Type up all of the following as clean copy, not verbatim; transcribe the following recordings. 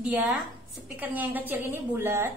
Dia speakernya yang kecil ini bulat.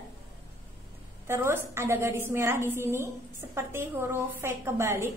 Terus ada garis merah di sini seperti huruf V kebalik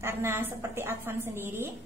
karena seperti Advan sendiri.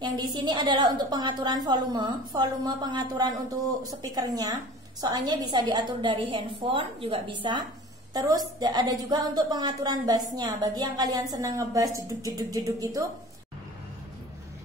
Yang di sini adalah untuk pengaturan volume pengaturan untuk speakernya. Soalnya bisa diatur dari handphone juga bisa. Terus ada juga untuk pengaturan bassnya. Bagi yang kalian senang ngebass jeduk-jeduk gitu.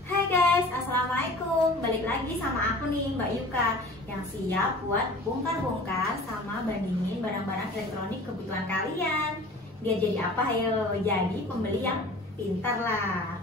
Hai guys, assalamualaikum. Balik lagi sama aku nih, Mbak Yuka, yang siap buat bongkar-bongkar sama bandingin barang-barang elektronik kebutuhan kalian. Biar jadi apa? Ayo, jadi pembeli yang pintar lah.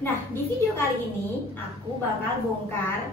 Nah, di video kali ini aku bakal bongkar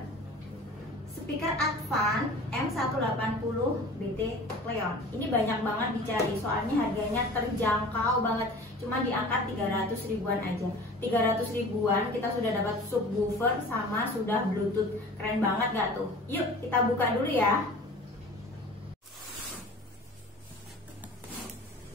speaker Advan M180BT Cleon. Ini banyak banget dicari, soalnya harganya terjangkau banget. Cuma di angka 300 ribuan aja. 300 ribuan kita sudah dapat subwoofer sama sudah Bluetooth. Keren banget gak tuh? Yuk kita buka dulu ya.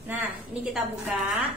Nah, ini kita buka.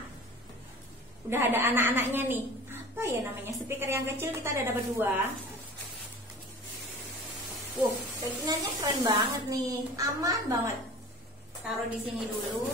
Udah ada anak-anaknya nih. Apa ya namanya? Speaker yang kecil kita ada dapat 2. Packingannya keren banget nih, aman banget. Taruh di sini dulu.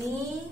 Ini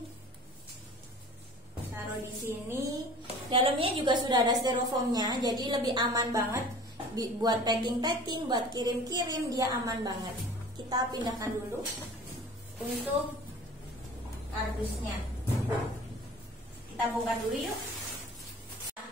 taruh di sini. Dalamnya juga sudah ada styrofoamnya, jadi lebih aman banget. Buat packing, buat kirim-kirim dia aman banget. Kita pindahkan dulu untuk kardusnya. Kita bongkar dulu yuk.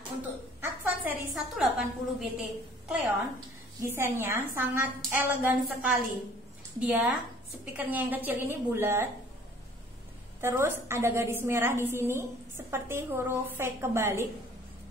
Untuk Advan seri 180BT Cleon, desainnya sangat elegan sekali. Dia speakernya yang kecil ini bulat. Terus ada garis merah di sini seperti huruf V kebalik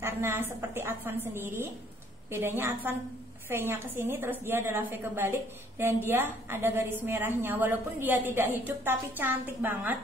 karena seperti Advan sendiri. Bedanya Advan V-nya ke sini, terus dia adalah V kebalik dan dia ada garis merahnya. Walaupun dia tidak hidup tapi cantik banget.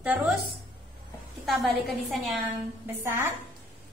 Terus kita balik ke desain yang besar.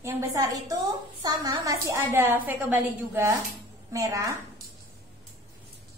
Yang besar itu sama, masih ada V kebalik juga, merah.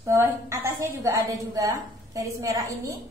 Bawah atasnya juga ada juga garis merah ini.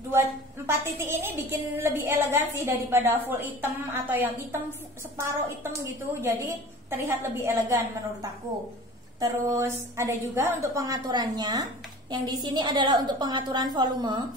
4 titik ini bikin lebih elegan sih daripada full hitam atau yang hitam separuh hitam gitu. Jadi terlihat lebih elegan menurut aku. Terus ada juga untuk pengaturannya. Yang di sini adalah untuk pengaturan volume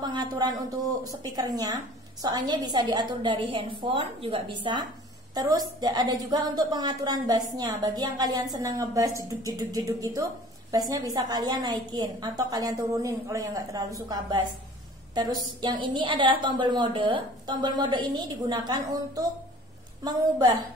pengaturan untuk speakernya. Soalnya bisa diatur dari handphone juga bisa. Terus ada juga untuk pengaturan bassnya. Bagi yang kalian senang ngebass jeduk-jeduk gitu, bassnya bisa kalian naikin atau kalian turunin kalau yang nggak terlalu suka bass. Terus yang ini adalah tombol mode. Tombol mode ini digunakan untuk mengubah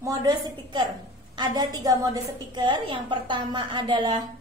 mode speaker. Ada 3 mode speaker. Yang pertama adalah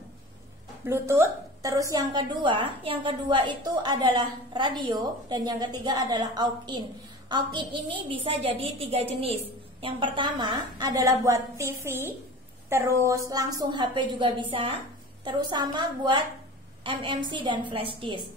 Bluetooth. Terus yang kedua itu adalah radio, dan yang ketiga adalah aux-in. Aux-in ini bisa jadi 3 jenis. Yang pertama adalah buat TV, terus langsung HP juga bisa, terus sama buat MMC dan flash disk.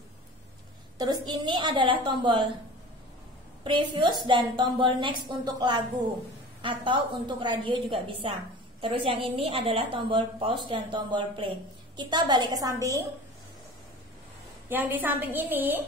Terus ini adalah tombol previous dan tombol next untuk lagu atau untuk radio juga bisa. Terus yang ini adalah tombol pause dan tombol play. Kita balik ke samping. Yang di samping ini,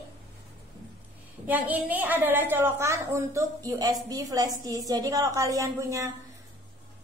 yang ini adalah colokan untuk USB flash disk. Jadi kalau kalian punya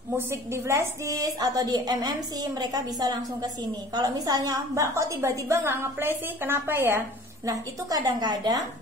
musik di flash disk atau di MMC, mereka bisa langsung ke sini. Kalau misalnya, Mbak kok tiba-tiba nggak ngeplay sih, kenapa ya? Nah, itu kadang-kadang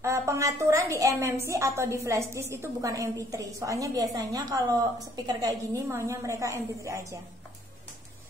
pengaturan di MMC atau di flash disk itu bukan MP3. Soalnya biasanya kalau speaker kayak gini maunya mereka MP3 aja.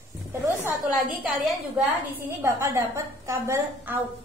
Terus satu lagi, kalian juga di sini bakal dapat kabel aux.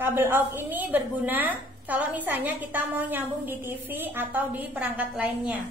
Kabel aux ini berguna kalau misalnya kita mau nyambung di TV atau di perangkat lainnya.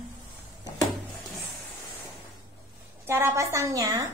Cara pasangnya,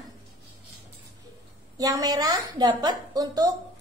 yang merah dapat untuk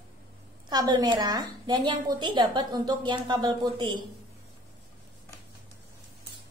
kabel merah dan yang putih dapat untuk yang kabel putih.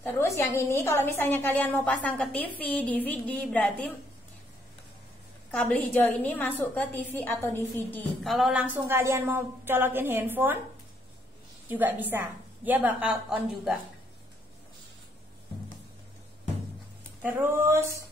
Terus yang ini kalau misalnya kalian mau pasang ke TV, DVD, berarti kabel hijau ini masuk ke TV atau DVD. Kalau langsung kalian mau colokin handphone juga bisa, dia bakal on juga. Terus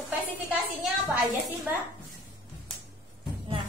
spesifikasinya apa aja sih, Mbak? Nah,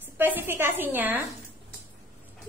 spesifikasinya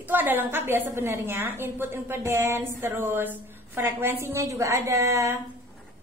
itu itu ada lengkap ya sebenarnya, input impedance, terus frekuensinya juga ada,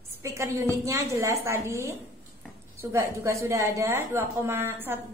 speaker unitnya jelas tadi juga sudah ada 2,7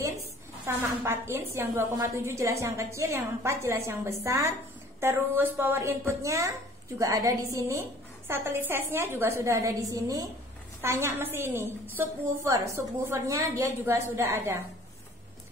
inch sama 4 inch, yang 2,7 jelas yang kecil, yang 4 jelas yang besar. Terus power inputnya juga ada di sini, satelit size-nya juga sudah ada di sini. Tanya mesti ini subwoofernya dia juga sudah ada.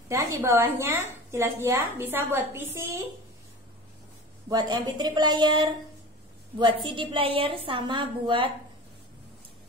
Dan di bawahnya jelas dia bisa buat PC, buat MP3 player, buat CD player, sama buat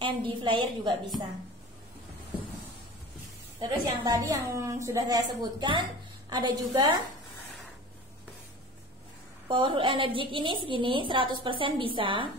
MD player juga bisa. Terus yang tadi yang sudah saya sebutkan, ada juga powerful energy ini segini 100% bisa.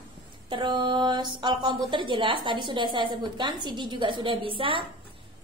Terus all komputer jelas tadi sudah saya sebutkan, CD juga sudah bisa,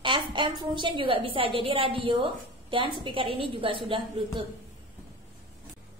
FM function juga bisa jadi radio, dan speaker ini juga sudah Bluetooth.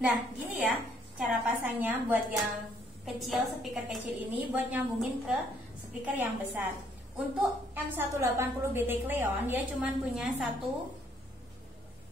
Nah, gini ya cara pasangnya buat yang kecil, speaker kecil ini buat nyambungin ke speaker yang besar. Untuk M180BT Cleon dia cuma punya satu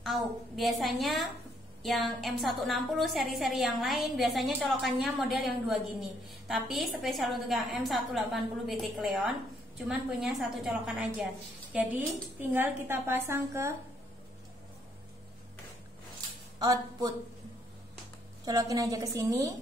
aux. Biasanya yang M160 seri-seri yang lain biasanya colokannya model yang dua gini. Tapi spesial untuk yang M180BT Cleon cuman punya satu colokan aja. Jadi tinggal kita pasang ke output. Colokin aja ke sini.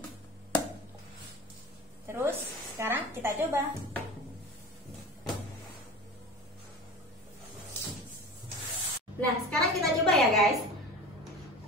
Terus sekarang kita coba. Nah, sekarang kita coba ya guys.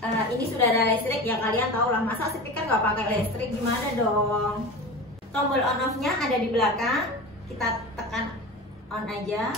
Ini sudah ada listrik ya, kalian tahu lah, masa speaker nggak pakai listrik, gimana dong. Tombol on off-nya ada di belakang. Kita tekan on aja.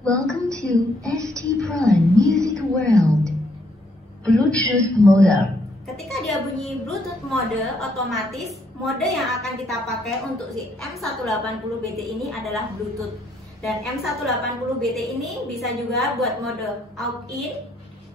Welcome to ST Prime Music World. Bluetooth mode. Ketika dia bunyi Bluetooth mode, otomatis mode yang akan kita pakai untuk si M180BT ini adalah Bluetooth. Dan M180BT ini bisa juga buat mode out in,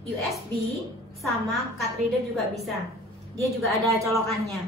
USB, sama card reader juga bisa. Dia juga ada colokannya.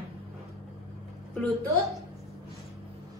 Bluetooth,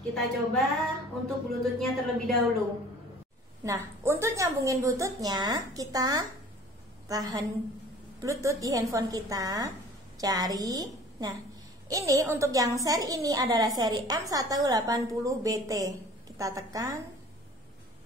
kita coba untuk Bluetoothnya terlebih dahulu. Nah, untuk nyambungin Bluetoothnya, kita tahan Bluetooth di handphone kita, cari. Nah, ini untuk yang seri ini adalah seri M180BT. Kita tekan.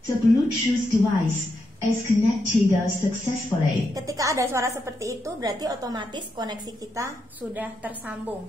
The Bluetooth device is connected successfully. Ketika ada suara seperti itu, berarti otomatis koneksi kita sudah tersambung.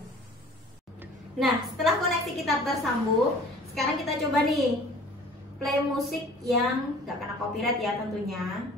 Nah, setelah koneksi kita tersambung, sekarang kita coba nih play musik yang gak kena copyright ya tentunya.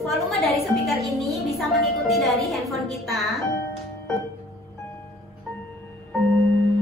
Volume dari speaker ini bisa mengikuti dari handphone kita.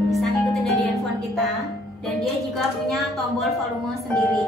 Bisa ngikutin dari handphone kita. Dan dia juga punya tombol volume sendiri.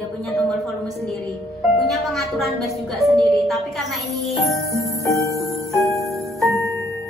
Dia punya tombol volume sendiri. Punya pengaturan bass juga sendiri. Tapi karena ini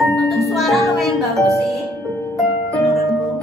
untuk suara lumayan bagus sih menurutku.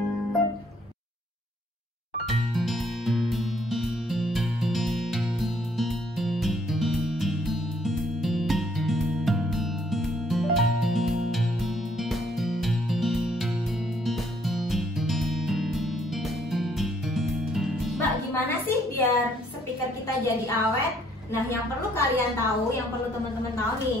Gimana sih biar speaker kita jadi awet? Nah, yang perlu kalian tahu, yang perlu teman-teman tahu nih,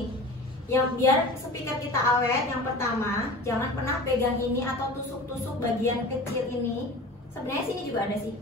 yang biar speaker kita awet, yang pertama, jangan pernah pegang ini atau tusuk-tusuk bagian kecil ini. Sebenarnya sini juga ada sih.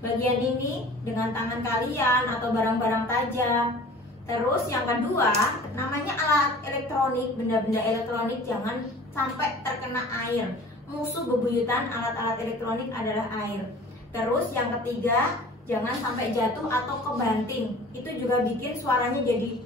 Bagian ini dengan tangan kalian atau barang-barang tajam. Terus yang kedua, namanya alat elektronik, benda-benda elektronik jangan sampai terkena air. Musuh bebuyutan alat-alat elektronik adalah air. Terus yang ketiga, jangan sampai jatuh atau kebanting. Itu juga bikin suaranya jadi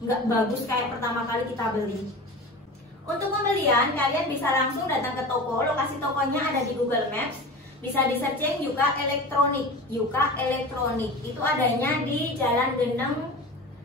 nggak bagus kayak pertama kali kita beli. Untuk pembelian, kalian bisa langsung datang ke toko. Lokasi tokonya ada di Google Maps. Bisa di searching Yuka Elektronik. Yuka Elektronik itu adanya di Jalan Geneng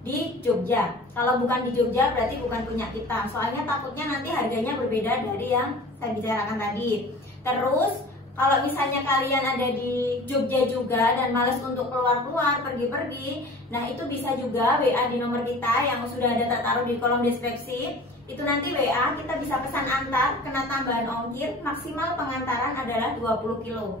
di Jogja. Kalau bukan di Jogja berarti bukan punya kita. Soalnya takutnya nanti harganya berbeda dari yang saya bicarakan tadi. Terus Kalau misalnya kalian ada di Jogja juga dan males untuk keluar-keluar, pergi-pergi, nah itu bisa juga WA di nomor kita yang sudah ada tertaruh di kolom deskripsi. Itu nanti WA kita bisa pesan antar, kena tambahan ongkir, maksimal pengantaran adalah 20 kilo.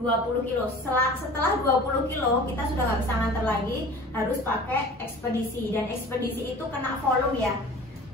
20 kilo. Setelah 20 kilo kita sudah nggak bisa ngantar lagi, harus pakai ekspedisi, dan ekspedisi itu kena volume ya.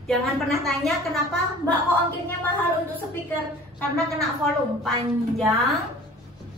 Jangan pernah tanya kenapa Mbak kok ongkirnya mahal untuk speaker, karena kena volume, panjang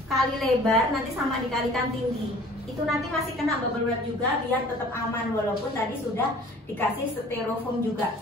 kali lebar nanti sama dikalikan tinggi. Itu nanti masih kena bubble wrap juga biar tetap aman walaupun tadi sudah dikasih styrofoam juga.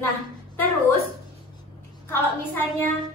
Nah, terus kalau misalnya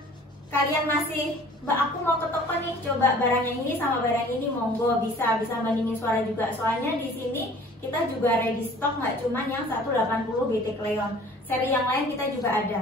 kalian masih, Mbak aku mau ke toko nih, coba barang yang ini sama barang ini, monggo bisa bandingin suara juga. Soalnya di sini kita juga ready stock, nggak cuman yang 180 BT Cleon, seri yang lain kita juga ada.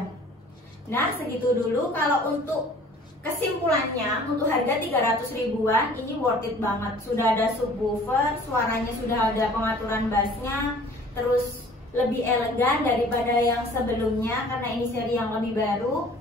Nah segitu dulu. Kalau untuk kesimpulannya, untuk harga 300 ribuan ini worth it banget. Sudah ada subwoofer, suaranya sudah ada pengaturan bassnya, terus lebih elegan daripada yang sebelumnya karena ini seri yang lebih baru.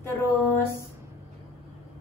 Terus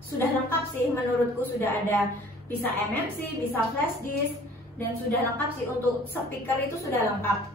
sudah lengkap sih menurutku, sudah ada bisa MMC, bisa flash disk, dan sudah lengkap sih untuk speaker itu sudah lengkap.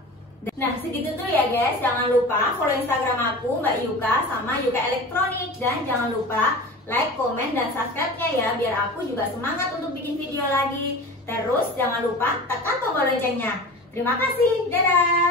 Nah segitu tuh ya guys, jangan lupa follow Instagram aku Mbak Yuka sama Yuka Elektronik, dan jangan lupa like, komen, dan subscribe-nya ya biar aku juga semangat untuk bikin video lagi. Terus jangan lupa tekan tombol loncengnya. Terima kasih, dadah.